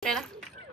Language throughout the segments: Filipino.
Pera.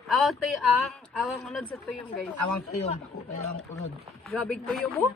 Awang unod sa tuyong, guys. Awang tuyong. Ako kailang unod. Gabig tuyo mo.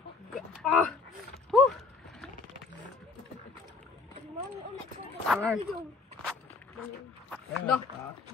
Ah! Dah.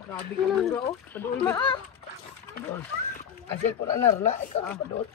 Grabe ka mura, oh. Padul ba? Padul. Asik po na narna. Ikaw na padul.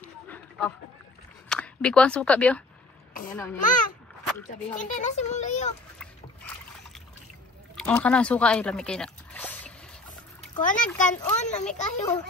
Bikuang suka, Bio. Yan na, yan. Hindi na si Mulayo. Oh, kana suka ay lami kay na. Kung nagkanon, nami kayo.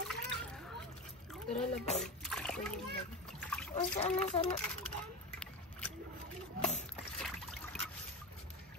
Tara lang po. O, sana.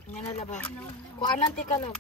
Yan na laba. Kuan lang tika lang.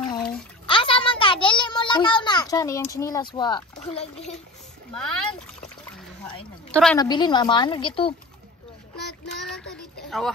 Hi. Asa man ka? Dili mo lakaw na. Chani, yung chinilas wa. Lagi. Man! Turay na bilin, maano gitu. Narato dito. Awa.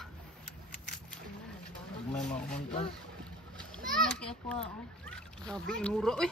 Pag may mga kumuntan. Grabe, inuro, eh.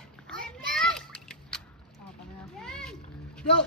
Yo!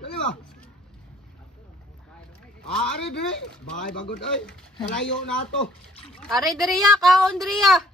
Dali ba? Ari diri. Bahay bagod ay. Kalayo na to. Are, Dria, kaon, Dria.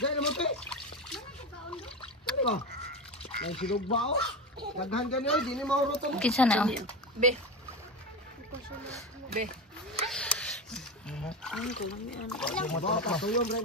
Dali naman te. Dali ba? May silog ba o? Naghan ka niyo, di ni maurot mo. Kinsa na oh. Be.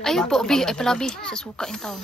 Ayo po, Bi, ay palabi sa suka in town.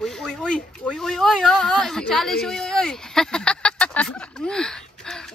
Uy, challenge, uy.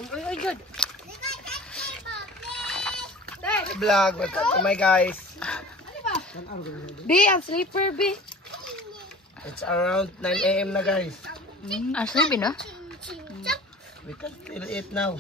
Uy, good. Vlog, welcome to my guys. Be, ang sleeper, Be. It's around 9 AM na guys. Asli na. We can still eat now.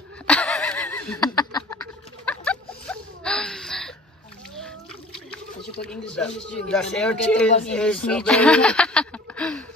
The share cheese is so very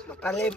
makalip.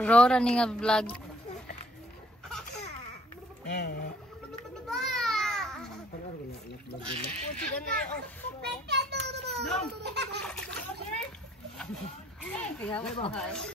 Rora ni nga vlog.